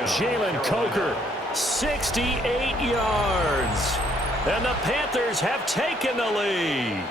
Jalen Coker, 68 yards. And the Panthers have taken the lead.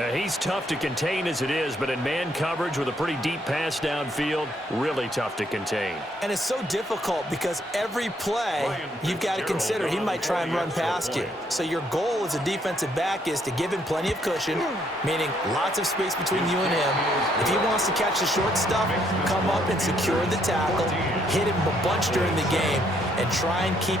He's tough to contain as it is, but in man coverage with a pretty deep pass downfield, really tough to contain. And it's so difficult because every play you've got to consider he might try and run past you. So your goal as a defensive back is to give him plenty of cushion, meaning lots of space between you and him. If he wants to catch the short stuff, come up and secure the tackle, hit him a bunch during the game, and try and keep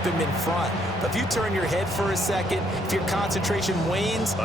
him in front. But if you turn your head for a second, if your concentration wanes,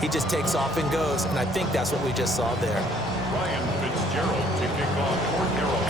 he just takes off and goes. And I think that's what we just saw there.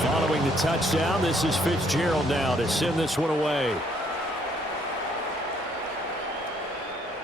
Following the touchdown, this is Fitzgerald now to send this one away.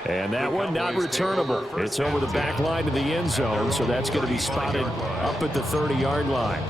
And that one not returnable. It's over the back line to the end zone, so that's going to be spotted up at the 30-yard line.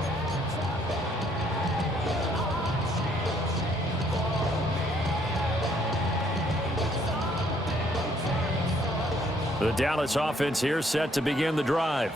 The Dallas offense here set to begin the drive.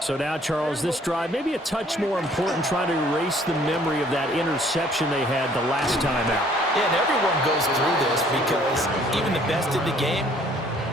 So now, Charles, this drive maybe a touch more important, trying to erase the memory of that interception they had the last time out. Yeah, and everyone goes through this because even the best in the game,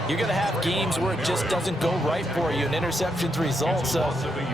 you're going to have games where it just doesn't go right for you, and interceptions result. So,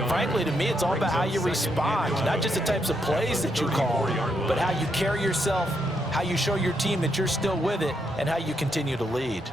frankly, to me, it's all about how you respond, not just the types of plays that you call, but how you carry yourself, how you show your team that you're still with it, and how you continue to lead.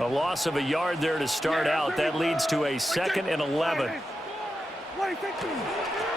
A loss of a yard there to start out. That leads to a 2nd and 11.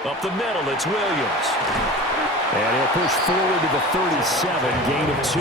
Up the middle, it's Williams. And he'll push forward to the 37, gain of 2.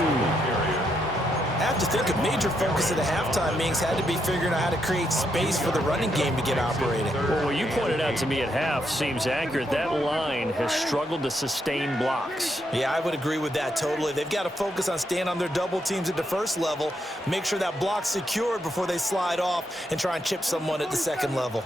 I have to think a major focus of the halftime meetings had to be figuring out how to create space for the running game to get operating. Well, what you pointed out to me at half seems accurate. That line has struggled to sustain blocks. Yeah, I would agree with that totally. They've got to focus on staying on their double teams at the first level, make sure that block's secured before they slide off and try and chip someone at the second level.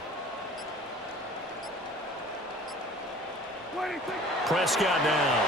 Prescott now.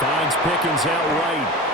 Finds Pickens out right.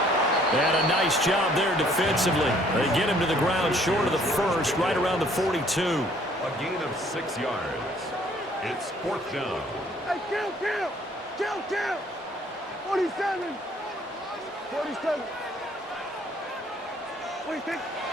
And a nice job there defensively. They get him to the ground short of the first, right around the 42. A gain of 6 yards. It's 4th down. Hey, kill! 47. 47.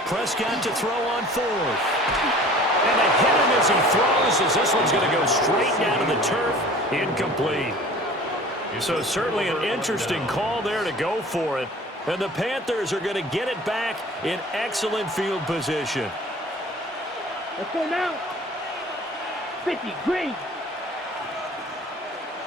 Prescott to throw on 4th. And they hit him as he throws, as this one's going to go straight down to the turf. Incomplete. So certainly an interesting call there to go for it. And the Panthers are going to get it back in excellent field position. Let's go now. 50, green.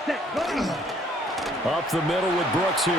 Set, go. Up the middle with Brooks here.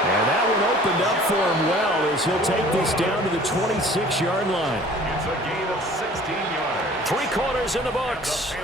And that one opened up for him well as he'll take this down to the 26-yard line. It's a gain of 16 yards. 3 quarters in the books.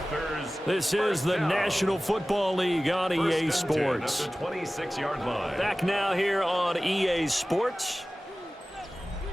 This is the National Football League on EA Sports. 26-yard line. Back now here on EA Sports.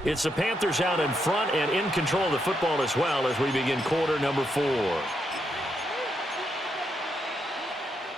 It's the Panthers out in front and in control of the football as well as we begin quarter number 4.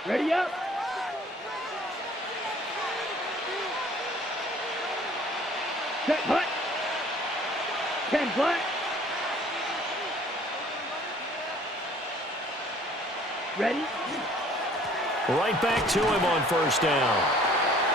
Ready up. Set hut. 10 black. Ready? Right back to him on first down.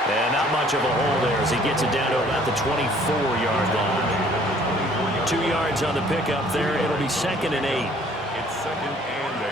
And not much of a hole there as he gets it down to about the 24-yard line. 2 yards on the pickup there. It'll be 2nd and 8. It's 2nd and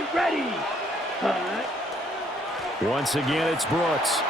8. Ready. Hut. Once again, it's Brooks.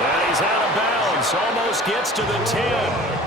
And he's out of bounds. Almost gets to the 10.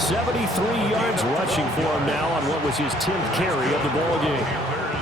73 yards rushing for him now on what was his 10th carry of the ballgame.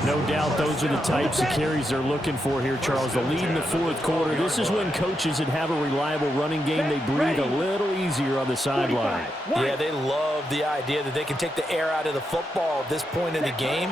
No doubt those are the types of carries they're looking for here, Charles. The lead in the 4th quarter. This is when coaches that have a reliable running game, they breathe a little easier on the sideline. Yeah, they love the idea that they can take the air out of the football at this point in the game.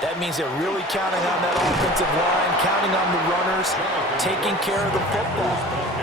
That means they're really counting on that offensive line, counting on the runners, taking care of the football.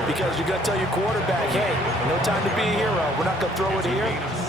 Because you're going to tell your quarterback, hey, no time to be a hero. We're not going to throw it here.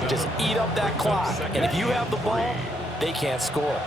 Just eat up that clock. And if you have the ball, they can't score.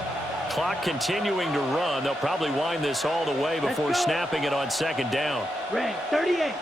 Clock continuing to run. They'll probably wind this all the way before snapping it on 2nd down. Red, 38.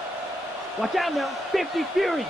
Watch out now. 50 Fury.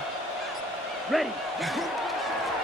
Ready.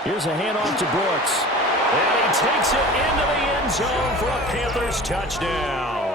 Here's a handoff to Brooks. And he takes it into the end zone for a Panthers touchdown.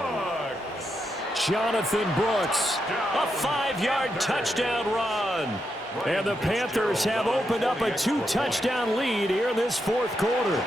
Jonathan Brooks, a 5-yard touchdown run. And the Panthers have opened up a 2-touchdown lead here in this fourth quarter.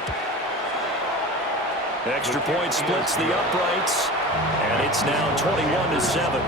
Extra point splits the uprights, and it's now 21-7.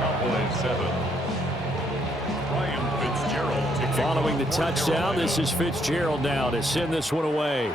Cowboys 7. Ryan Fitzgerald. Following the touchdown, this is Fitzgerald now to send this one away.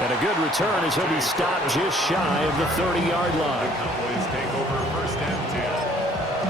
And a good return as he'll be stopped just shy of the 30-yard line. The Cowboys take over first and 10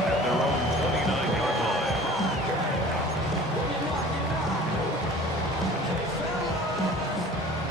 at their own 29-yard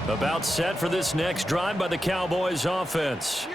line. About set for this next drive by the Cowboys offense.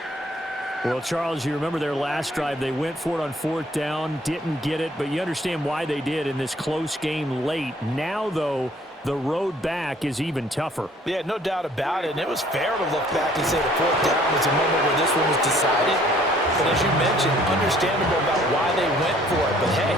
Well, Charles, you remember their last drive. They went for it on 4th down, didn't get it, but you understand why they did in this close game late. Now, though, the road back is even tougher. Yeah, no doubt about it. And it was fair to look back and say the 4th down was a moment where this one was decided. But as you mentioned, understandable about why they went for it. But hey,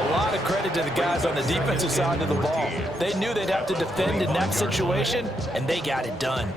a lot of credit to the guys on the defensive side of the ball. They knew they'd have to defend in that situation, and they got it done.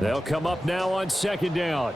They'll come up now on 2nd down.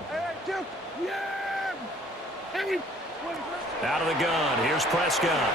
Out of the gun, here's Prescott.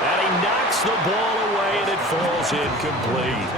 And he knocks the ball away, and it falls incomplete.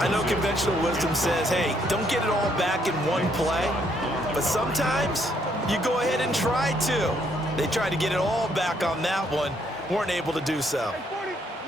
I know conventional wisdom says, hey, don't get it all back in one play. But sometimes you go ahead and try to. They tried to get it all back on that one. Weren't able to do so.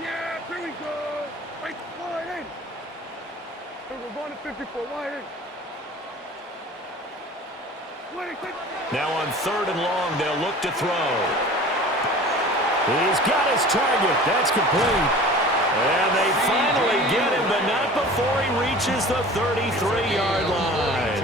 Yeah, here we go. Right, wide in. We're going to 54, wide in. Now on 3rd and long, they'll look to throw. He's got his target. That's complete. And they finally get him, but not before he reaches the 33-yard line.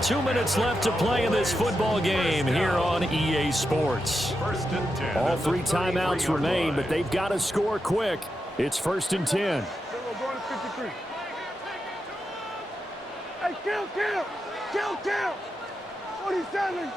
2 minutes left to play in this football game here on EA Sports. All 3 timeouts remain, but they've got to score quick. It's 1st and 10. Hey, kill! 47!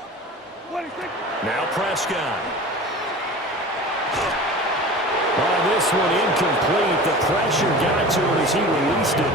26! Now Prescott. On this one incomplete. The pressure got to him as he released it.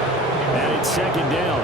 And it's 2nd down.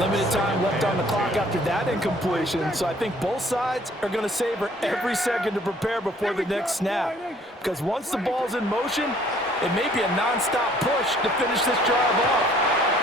Limited time left on the clock after that incompletion, so I think both sides are going to savor every second to prepare before the next snap. Because once the ball's in motion, it may be a nonstop push to finish this drive off.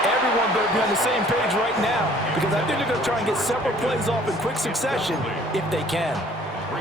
Everyone better be on the same page right now, because I think they're going to try and get several plays off in quick succession if they can.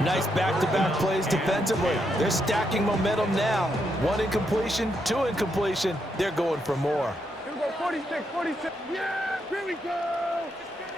Nice back-to-back plays defensively. They're stacking momentum now. 1 incompletion, 2 incompletion. They're going for more. Here we go, 46, 46. Yeah, here we go.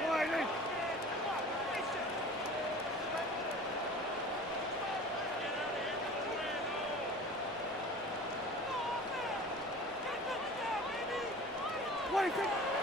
Wide in.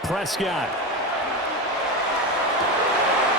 Prescott.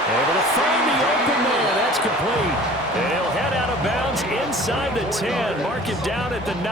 Able to find the open man. That's complete. And he'll head out of bounds inside the 10. Mark it down at the 9.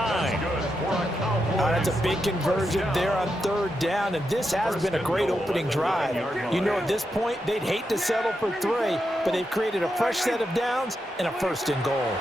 That's a big conversion there on 3rd down, and this has been a great opening drive. You know, at this point, they'd hate to settle for 3, but they've created a fresh set of downs and a 1st and goal.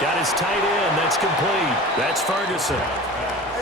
Got his tight end. That's complete. That's Ferguson.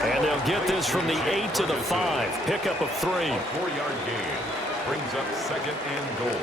And they'll get this from the 8 to the 5. Pickup of 3. A 4-yard gain brings up 2nd and goal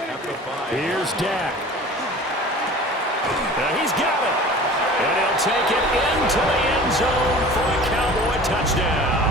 at the 5. Here's Dak. Now he's got it. And he'll take it into the end zone for a Cowboy touchdown.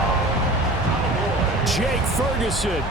Jake Ferguson,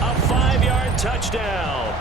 a 5-yard touchdown.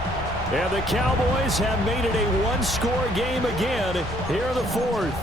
And the Cowboys have made it a 1-score game again here in the 4th.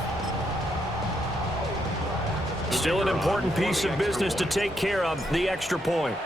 Still an important piece of business to take care of, the extra point.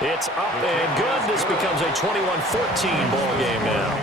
It's up and good. This becomes a 21-14 ball game now.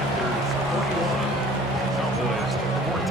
Cowboys 14.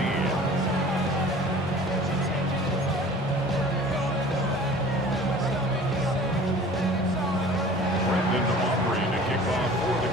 Brandon Aubrey to kick off for the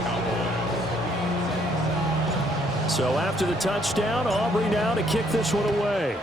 Cowboys. So after the touchdown, Aubrey now to kick this one away.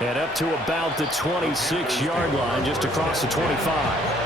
And up to about the 26-yard line, just across the 25.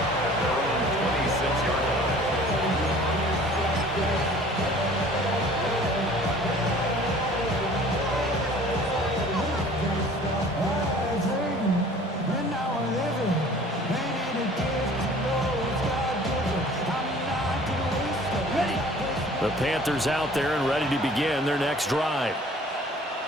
The Panthers out there and ready to begin their next drive.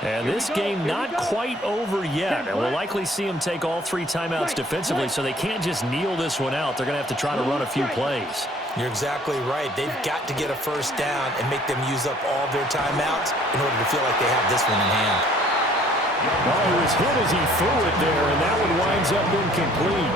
And this game not quite over yet. And we'll likely see them take all 3 timeouts defensively, so they can't just kneel this one out. They're going to have to try to run a few plays. You're exactly right. They've got to get a first down and make them use up all their timeouts in order to feel like they have this one in hand. Oh, he was hit as he threw it there, and that one winds up incomplete.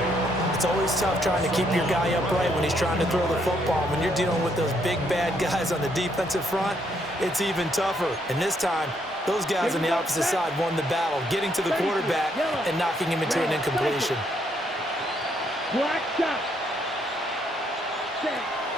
It's always tough trying to keep your guy upright when he's trying to throw the football. When you're dealing with those big, bad guys on the defensive front, it's even tougher. And this time, those guys on the opposite side won the battle, getting to the quarterback and knocking him into an incompletion.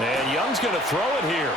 And Young's going to throw it here.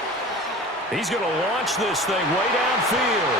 He's going to launch this thing way downfield.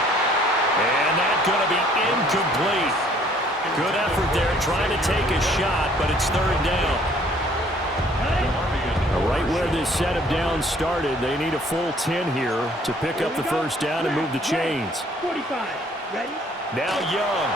And that's going to be incomplete. Good effort there trying to take a shot, but it's 3rd down. Right where this set of downs started, they need a full 10 here to pick up the first down and move the chains. 45. Ready? Now Young.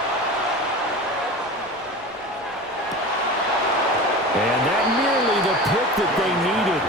And that nearly the pick that they needed.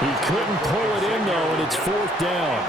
He couldn't pull it in, though, and it's 4th down.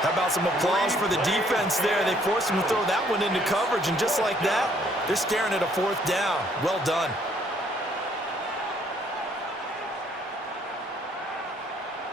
How about some applause for the defense there? They forced him to throw that one into coverage, and just like that, they're staring at a 4th down. Well done.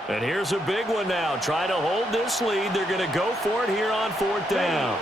And here's a big one now. Try to hold this lead. They're going to go for it here on 4th down.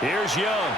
Here's Young.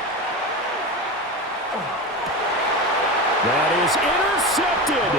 That is intercepted.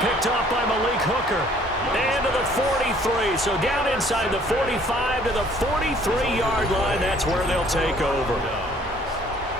Picked off by Malik Hooker. And to the 43. So down inside the 45 to the 43-yard line. That's where they'll take over.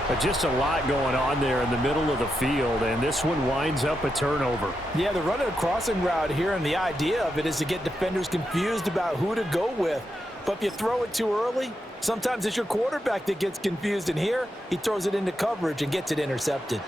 But just a lot going on there in the middle of the field, and this one winds up a turnover. Yeah, they're running a crossing route here, and the idea of it is to get defenders confused about who to go with. But if you throw it too early, sometimes it's your quarterback that gets confused, and here he throws it into coverage and gets it intercepted.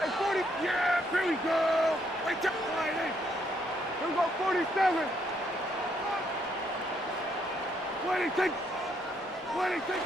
Hey, 40. Yeah, here we go. Wait, here we go, 47. 26. 26.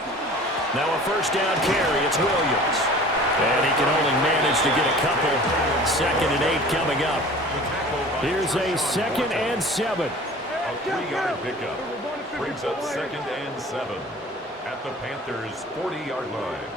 Now a first down carry. It's Williams. And he can only manage to get a couple. 2nd and 8 coming up. Here's a 2nd and 7. A 3-yard pickup brings up 2nd and 7 at the Panthers' 40-yard line.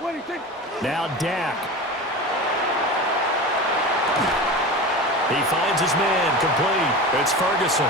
26. Now Dak. He finds his man complete. It's Ferguson.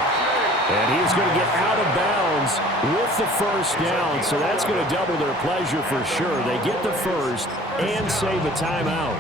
And he's going to get out of bounds with the first down, so that's going to double their pleasure for sure. They get the first and save a timeout.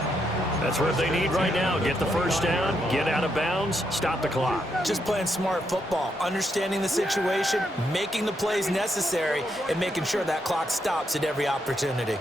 That's what they need right now. Get the first down, get out of bounds, stop the clock. Just playing smart football, understanding the situation, making the plays necessary, and making sure that clock stops at every opportunity.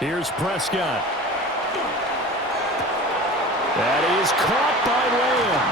Here's Prescott. That is caught by Lamb.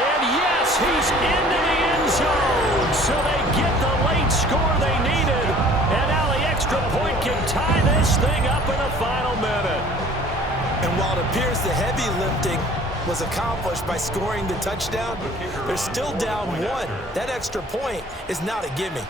And yes, he's into the end zone. So they get the late score they needed. And now the extra point can tie this thing up in the final minute. And while it appears the heavy lifting was accomplished by scoring the touchdown, they're still down 1. That extra point is not a gimme.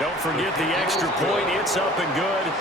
Don't forget the extra point. It's up and good.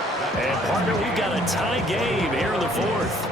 And, partner, we've got a tie game here in the 4th.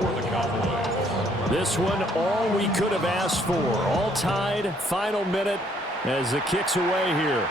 For the Cowboys. This one, all we could have asked for. All tied, final minute as the kick's away here.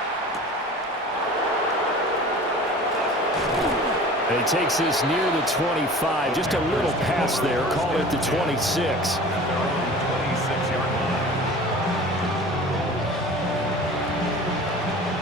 And he takes this near the 25. Just a little pass there. Call it the 26.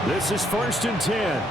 This is 1st and 10.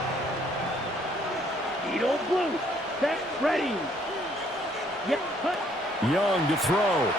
Edo blue. Set. Ready. Yep. Young to throw.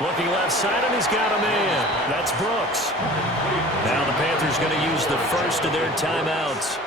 Looking left side, and he's got a man. That's Brooks. Now the Panthers going to use the first of their timeouts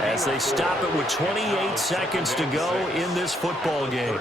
as they stop it with 28 seconds to go in this football game.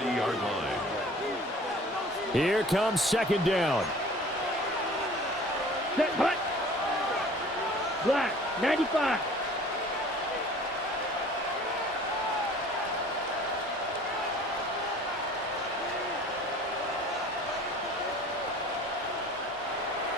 Here comes second down. Set, hut. Black, 95.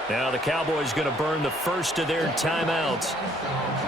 Now the Cowboys going to burn the first of their timeouts.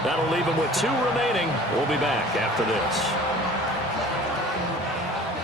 That'll leave them with 2 remaining. We'll be back after this.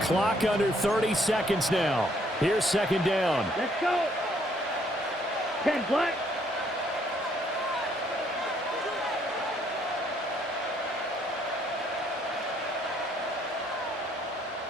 Clock under 30 seconds now. Here's second down. Let's go. 10, Black.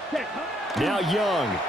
Set, hut. Now Young.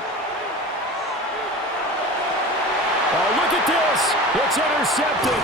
Oh, look at this. It's intercepted.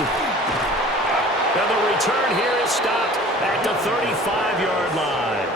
And the return here is stopped at the 35-yard line.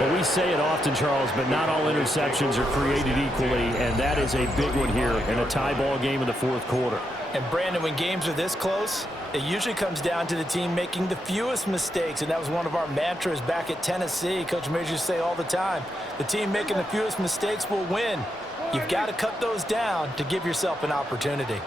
Well, we say it often, Charles, but not all interceptions are created equally, and that is a big one here in a tie ball game in the fourth quarter. And, Brandon, when games are this close, it usually comes down to the team making the fewest mistakes, and that was one of our mantras back at Tennessee. Coach Major used to say all the time, the team making the fewest mistakes will win. You've got to cut those down to give yourself an opportunity.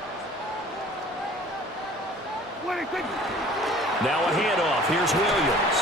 Now a handoff. Here's Williams.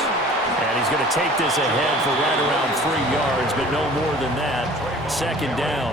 And he's going to take this ahead for right around 3 yards, but no more than that. Second down.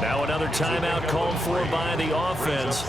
Now another timeout called for by the offense,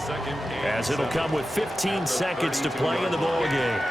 as it'll come with 15 seconds to play in the ball game.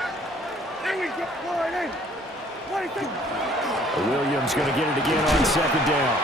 Williams going to get it again on second down.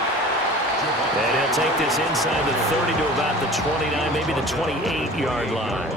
And he'll take this inside the 30 to about the 29, maybe the 28-yard line.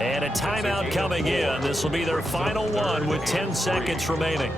And a timeout coming in. This will be their final one with 10 seconds remaining.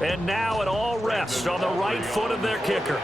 And now it all rests on the right foot of their kicker.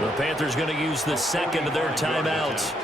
The Panthers going to use the second of their timeouts.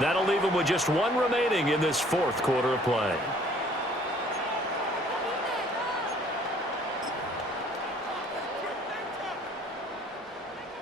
That'll leave them with just 1 remaining in this fourth quarter of play.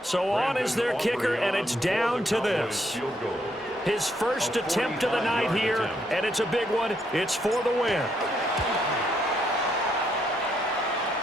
So on is their kicker, and it's down to this. His first attempt of the night here, and it's a big one. It's for the win.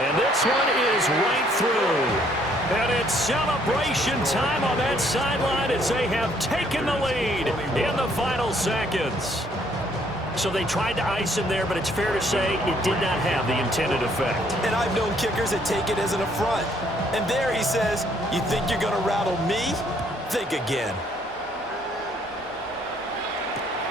And this one is right through. And it's celebration time on that sideline as they have taken the lead in the final seconds. So they tried to ice him there, but it's fair to say it did not have the intended effect. And I've known kickers that take it as an affront. And there he says, you think you're going to rattle me? Think again.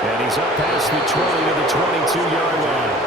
And he's up past the 20 to the 22-yard line.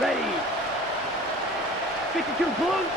Ready. 52 Blues.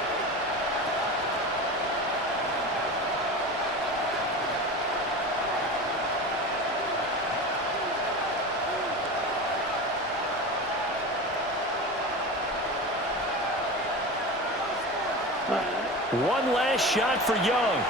One last shot for Young.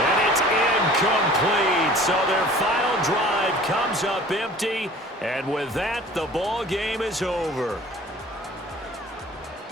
And it's incomplete. So their final drive comes up empty. And with that, the ball game is over.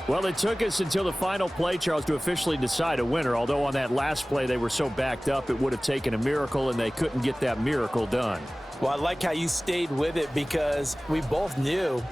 Well, it took us until the final play, Charles, to officially decide a winner. Although on that last play they were so backed up, it would have taken a miracle, and they couldn't get that miracle done. Well, I like how you stayed with it because we both knew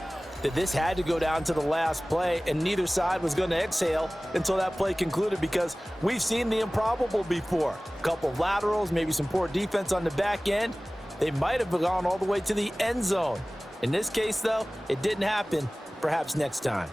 that this had to go down to the last play, and neither side was going to exhale until that play concluded because we've seen the improbable before. A couple of laterals, maybe some poor defense on the back end. They might have gone all the way to the end zone. In this case, though, it didn't happen. Perhaps next time.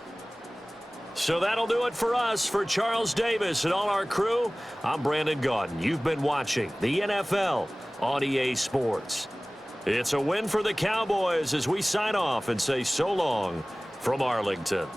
So that'll do it for us. For Charles Davis and all our crew, I'm Brandon Gaudin. You've been watching the NFL on EA Sports. It's a win for the Cowboys as we sign off and say so long from Arlington.